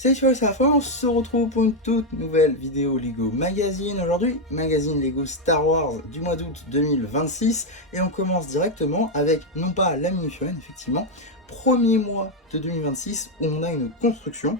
Salut ça va, on se retrouve pour une toute nouvelle vidéo Lego Magazine. Aujourd'hui, magazine Lego Star Wars du mois d'août 2026. Et on commence directement avec, non pas la mini-figurine, effectivement, premier mois de 2026 où on a une construction.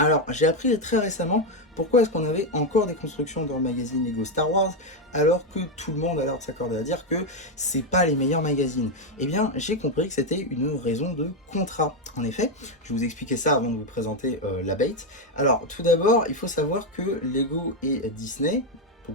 Alors, j'ai appris très récemment pourquoi est-ce qu'on avait encore des constructions dans le magazine Lego Star Wars alors que tout le monde a l'air de s'accorder à dire que c'est pas les meilleurs magazines. Eh bien, j'ai compris que c'était une raison de contrat. En effet, je vais vous expliquer ça avant de vous présenter la bait. Alors, tout d'abord, il faut savoir que Lego et Disney,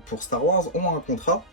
pour Star Wars, ont un contrat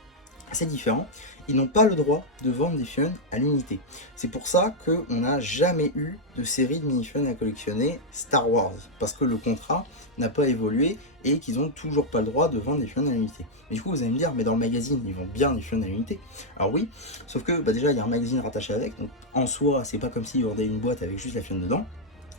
assez différent. Ils n'ont pas le droit de vendre des figurines à l'unité. C'est pour ça qu'on n'a jamais eu de série de mini-figurines à collectionner Star Wars, parce que le contrat n'a pas évolué et qu'ils n'ont toujours pas le droit de vendre des figurines à l'unité. Mais du coup, vous allez me dire, mais dans le magazine, ils vendent bien des figurines à l'unité. Alors oui, sauf que déjà, il y a un magazine rattaché avec, donc en soi, c'est pas comme s'ils vendaient une boîte avec juste la figurine dedans.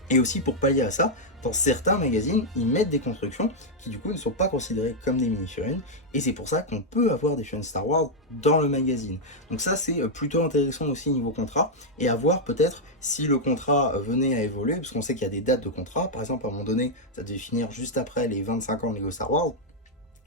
Et aussi pour pallier à ça, dans certains magazines, ils mettent des constructions qui du coup ne sont pas considérées comme des mini-figurines. Et c'est pour ça qu'on peut avoir des figurines Star Wars dans le magazine. Donc ça c'est plutôt intéressant aussi niveau contrat. Et à voir peut-être si le contrat venait à évoluer, parce qu'on sait qu'il y a des dates de contrat. Par exemple à un moment donné, ça devait finir juste après les 25 ans de Lego Star Wars.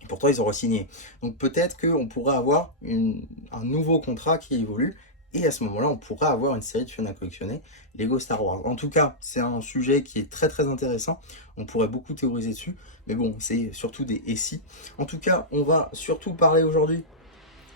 Et pourtant ils ont re-signé. Donc peut-être qu'on pourrait avoir un nouveau contrat qui évolue. Et à ce moment-là, on pourra avoir une série de figurines à collectionner Lego Star Wars. En tout cas, c'est un sujet qui est très très intéressant. On pourrait beaucoup théoriser dessus. Mais bon, c'est surtout des et si. En tout cas, on va surtout parler aujourd'hui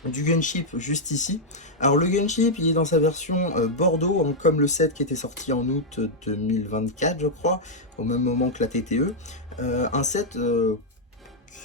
du Gunship juste ici. Alors le Gunship, il est dans sa version Bordeaux, comme le set qui était sorti en août 2024, je crois, au même moment que la TTE. Un set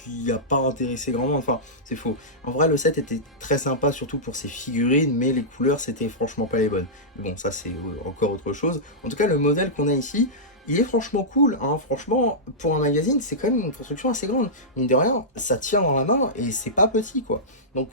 qui n'a pas intéressé grand monde, enfin c'est faux. En vrai le set était très sympa surtout pour ses figurines, mais les couleurs c'était franchement pas les bonnes. Mais bon ça c'est encore autre chose. En tout cas le modèle qu'on a ici, il est franchement cool, hein. Franchement pour un magazine c'est quand même une construction assez grande. Mine de rien, ça tient dans la main et c'est pas petit quoi. Donc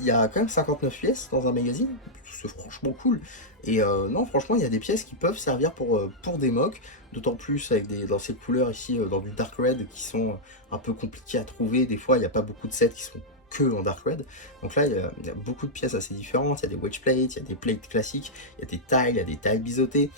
il y a quand même 59 pièces dans un magazine, c'est franchement cool. Et non franchement il y a des pièces qui peuvent servir pour des mocks, d'autant plus avec dans ces couleurs ici, dans du dark red qui sont un peu compliquées à trouver. Des fois il n'y a pas beaucoup de sets qui sont que en dark red. Donc là il y a beaucoup de pièces assez différentes, il y a des wedge plates, il y a des plates classiques, il y a des tailles, il y a des tailles biseautées.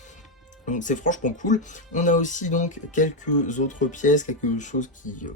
Donc c'est franchement cool. On a aussi donc quelques autres pièces, quelque chose qui...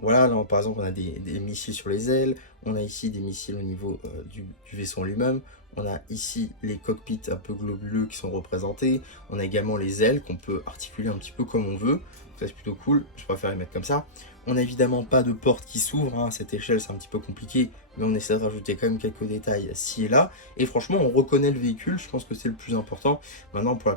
voilà, là, par exemple on a des missiles sur les ailes, on a ici des missiles au niveau du vaisseau en lui-même, on a ici les cockpits un peu globuleux qui sont représentés, on a également les ailes qu'on peut articuler un petit peu comme on veut, ça c'est plutôt cool, je préfère les mettre comme ça. On n'a évidemment pas de porte qui s'ouvre, hein. À cette échelle c'est un petit peu compliqué, mais on essaie de rajouter quand même quelques détails ci et là, et franchement on reconnaît le véhicule, je pense que c'est le plus important. Maintenant pour la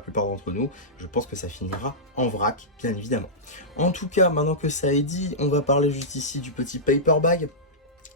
plupart d'entre nous, je pense que ça finira en vrac, bien évidemment. En tout cas, maintenant que ça est dit, on va parler juste ici du petit paper bag.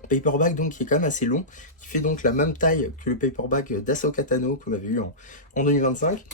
Paper bag donc qui est quand même assez long, qui fait donc la même taille que le paper bag d'Ahsoka Tano qu'on avait eu en 2025.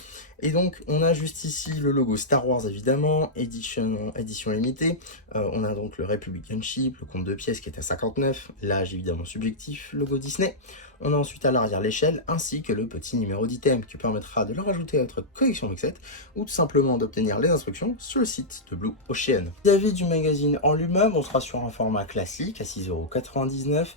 Et donc on a juste ici le logo Star Wars évidemment, édition limitée. On a donc le Republic Gunship, le compte de pièces qui est à 59, l'âge évidemment subjectif, logo Disney. On a ensuite à l'arrière l'échelle ainsi que le petit numéro d'item qui permettra de le rajouter à votre collection Mixet ou tout simplement d'obtenir les instructions sur le site de Blue Ocean. Vis-à-vis du magazine en lui-même, on sera sur un format classique à 6,99 €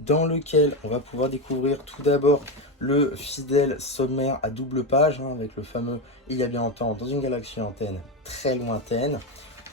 dans lequel on va pouvoir découvrir tout d'abord le fidèle sommaire à double page, avec le fameux « Il y a bien longtemps dans une galaxie antenne très lointaine ».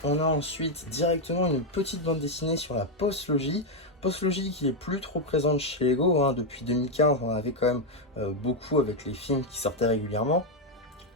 On a ensuite directement une petite bande dessinée sur la postlogie. Postlogie qui est plus trop présente chez Lego, depuis 2015 on en avait quand même beaucoup avec les films qui sortaient régulièrement.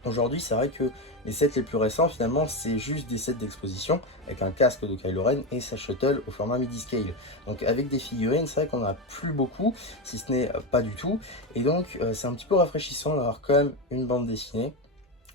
Aujourd'hui, c'est vrai que les sets les plus récents, finalement, c'est juste des sets d'exposition avec un casque de Kylo Ren et sa shuttle au format midi-scale. Donc avec des figurines, c'est vrai qu'on n'a plus beaucoup, si ce n'est pas du tout. Et donc, c'est un petit peu rafraîchissant d'avoir quand même une bande dessinée.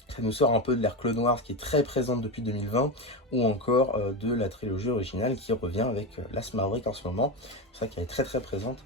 Ça nous sort un peu de l'ère Clone Wars qui est très présente depuis 2020, ou encore de la trilogie originale qui revient avec Last Maverick en ce moment. C'est vrai qu'elle est très très présente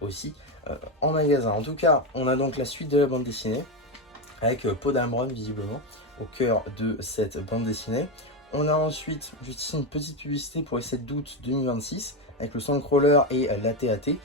aussi en magasin. En tout cas, on a donc la suite de la bande dessinée, avec Poe Dameron visiblement au cœur de cette bande dessinée. On a ensuite juste ici une petite publicité pour les 7 d'août 2026 avec le Sandcrawler et l'AT-AT.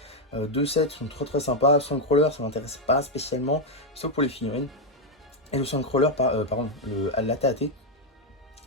Deux sets sont très sympas. Le Sandcrawler ça m'intéresse pas spécialement, sauf pour les figurines. Et le Sandcrawler, l'AT-AT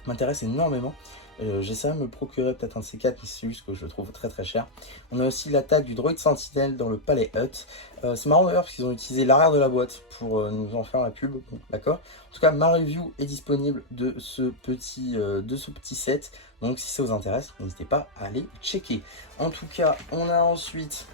m'intéresse énormément J'essaierai de me procurer peut-être un de ces 4, mais c'est juste que je le trouve très très cher. On a aussi l'attaque du droïde sentinelle dans le palais Hut. C'est marrant d'ailleurs parce qu'ils ont utilisé l'arrière de la boîte pour nous en faire la pub, bon, d'accord. En tout cas, ma review est disponible de ce petit set, donc si ça vous intéresse, n'hésitez pas à aller checker. En tout cas, on a ensuite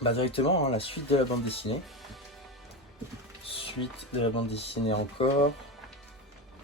directement la suite de la bande dessinée. Suite de la bande dessinée encore.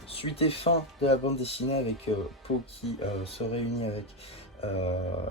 Suite et fin de la bande dessinée avec Poe qui se réunit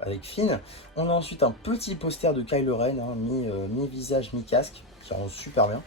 avec Finn. On a ensuite un petit poster de Kylo Ren, mi-visage, mi-casque, qui rend super bien.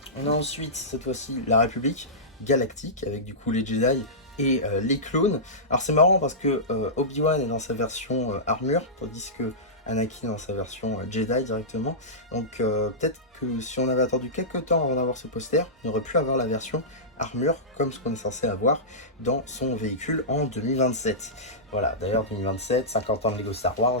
On a ensuite, cette fois-ci, la République galactique, avec du coup les Jedi et les clones. Alors c'est marrant parce que Obi-Wan est dans sa version armure, tandis que Anakin est dans sa version Jedi directement. Donc peut-être que si on avait attendu quelques temps avant d'avoir ce poster, on aurait pu avoir la version armure comme ce qu'on est censé avoir dans son véhicule en 2027. Voilà, d'ailleurs 2027, 50 ans de Lego Star Wars,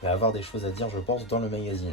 il va y avoir des choses à dire je pense dans le magazine.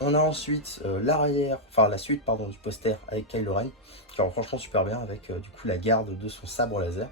On a ensuite la suite du poster avec Kylo Ren, qui rend franchement super bien avec du coup la garde de son sabre laser.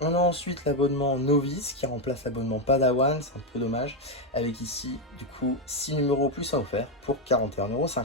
On a ensuite l'abonnement Novice qui remplace l'abonnement Padawan, c'est un peu dommage, avec ici du coup 6 numéros plus à offert pour 41,50 €.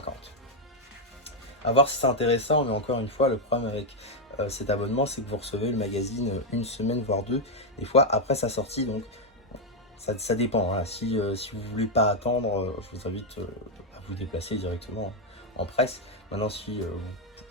A voir si c'est intéressant, mais encore une fois, le problème avec cet abonnement, c'est que vous recevez le magazine une semaine voire deux, des fois après sa sortie, donc ça dépend. Hein. Si vous voulez pas attendre, je vous invite à vous déplacer directement en presse. Maintenant, si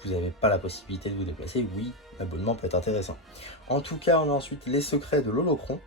vous n'avez pas la possibilité de vous déplacer, oui, l'abonnement peut être intéressant. En tout cas, on a ensuite les secrets de l'Holocron,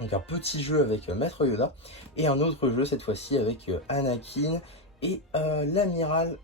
donc un petit jeu avec Maître Yoda, et un autre jeu cette fois-ci avec Anakin et l'amiral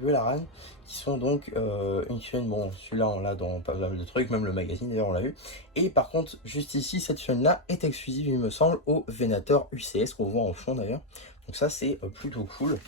Yularan, qui sont donc une chaîne, bon celui-là on l'a dans pas mal de trucs, même le magazine d'ailleurs on l'a vu, et par contre juste ici cette chaîne là est exclusive il me semble au Venator UCS qu'on voit en fond d'ailleurs, donc ça c'est plutôt cool.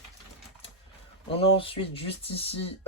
On a ensuite juste ici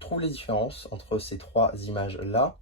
trouve les différences entre ces trois images là,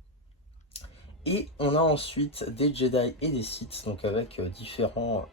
et on a ensuite des Jedi et des Sith, donc avec différents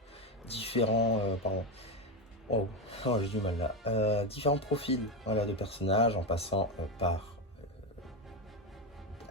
j'ai du mal là. Différents profils de personnages en passant par...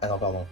Ah non, pardon.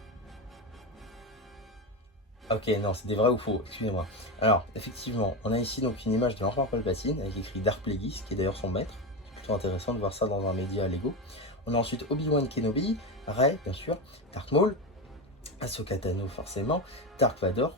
Ok, non, c'est des vrais ou faux, excusez-moi. Alors, effectivement, on a ici donc une image de l'empereur Palpatine avec écrit Dark Plagueis, qui est d'ailleurs son maître. C'est plutôt intéressant de voir ça dans un média Lego. On a ensuite Obi-Wan Kenobi, Rey, bien sûr, Darth Maul, Ahsoka Tano forcément, Dark Vador,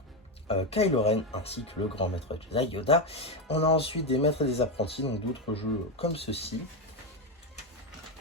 Kylo Ren ainsi que le grand maître Jedi Yoda. On a ensuite des maîtres et des apprentis, donc d'autres jeux comme ceci.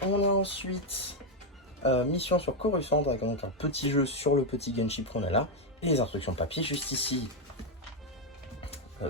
On a ensuite Mission sur Coruscant, avec donc un petit jeu sur le petit gunship qu'on a là, et les instructions papier juste ici,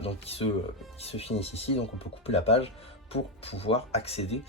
donc qui se finissent ici, donc on peut couper la page pour pouvoir accéder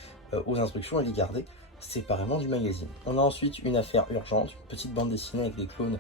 aux instructions et les garder séparément du magazine. On a ensuite une affaire urgente, une petite bande dessinée avec des clones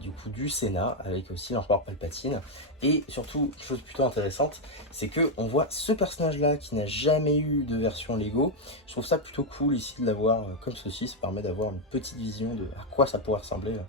du coup du Sénat, avec aussi l'empereur Palpatine, et surtout, chose plutôt intéressante, c'est que on voit ce personnage là qui n'a jamais eu de version Lego. Je trouve ça plutôt cool ici de l'avoir comme ceci, ça permet d'avoir une petite vision de à quoi ça pourrait ressembler le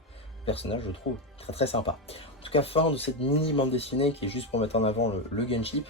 personnage, je trouve très très sympa. En tout cas, fin de cette mini bande dessinée qui est juste pour mettre en avant le gunship.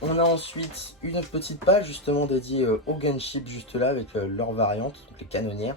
On a ensuite une petite page justement dédiée au gunship juste là avec leurs variantes, donc les canonnières.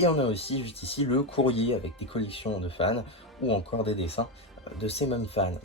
Et on a aussi juste ici le courrier avec des collections de fans ou encore des dessins de ces mêmes fans.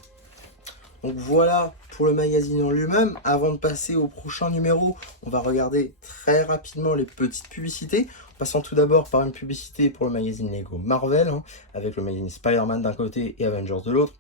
Donc voilà pour le magazine en lui-même. Avant de passer au prochain numéro, on va regarder très rapidement les petites publicités. En passant tout d'abord par une publicité pour le magazine Lego Marvel, avec le magazine Spider-Man d'un côté et Avengers de l'autre.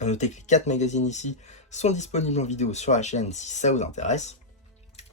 A noter que les 4 magazines ici sont disponibles en vidéo sur la chaîne si ça vous intéresse.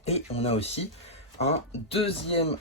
Et on a aussi une deuxième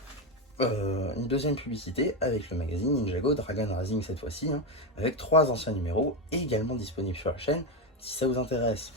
publicité avec le magazine Ninjago Dragon Rising cette fois-ci, avec 3 anciens numéros également disponibles sur la chaîne si ça vous intéresse.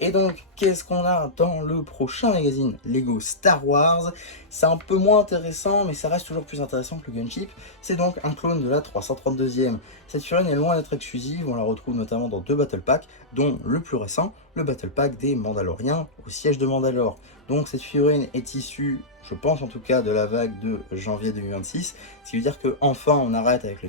Et donc, qu'est-ce qu'on a dans le prochain magazine Lego Star Wars? C'est un peu moins intéressant, mais ça reste toujours plus intéressant que le gunship. C'est donc un clone de la 332e. Cette figurine est loin d'être exclusive, on la retrouve notamment dans 2 Battle Packs, dont le plus récent, le Battle Pack des Mandaloriens au siège de Mandalore. Donc cette figurine est issue, je pense en tout cas, de la vague de janvier 2026, ce qui veut dire qu'enfin on arrête avec les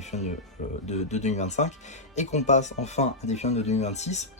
figurines de 2025, et qu'on passe enfin à des figurines de 2026,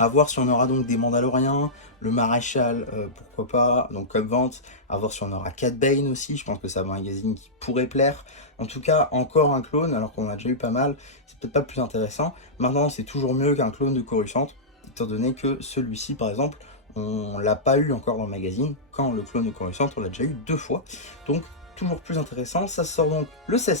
À voir si on aura donc des Mandaloriens, le Maréchal, pourquoi pas, donc comme vente. À voir si on aura Cad Bane aussi, je pense que c'est un magazine qui pourrait plaire. En tout cas, encore un clone, alors qu'on en a déjà eu pas mal, c'est peut-être pas le plus intéressant. Maintenant, c'est toujours mieux qu'un clone de Coruscant, étant donné que celui-ci, par exemple, on l'a pas eu encore dans le magazine, quand le clone de Coruscant, on l'a déjà eu 2 fois. Donc, toujours plus intéressant. Ça sort donc le 16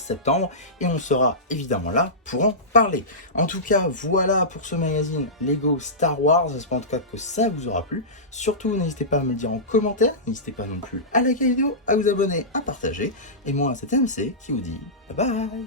septembre et on sera évidemment là pour en parler. En tout cas, voilà pour ce magazine Lego Star Wars. J'espère en tout cas que ça vous aura plu. Surtout, n'hésitez pas à me le dire en commentaire. N'hésitez pas non plus à liker la vidéo, à vous abonner, à partager. Et moi, c'était MC qui vous dit bye bye.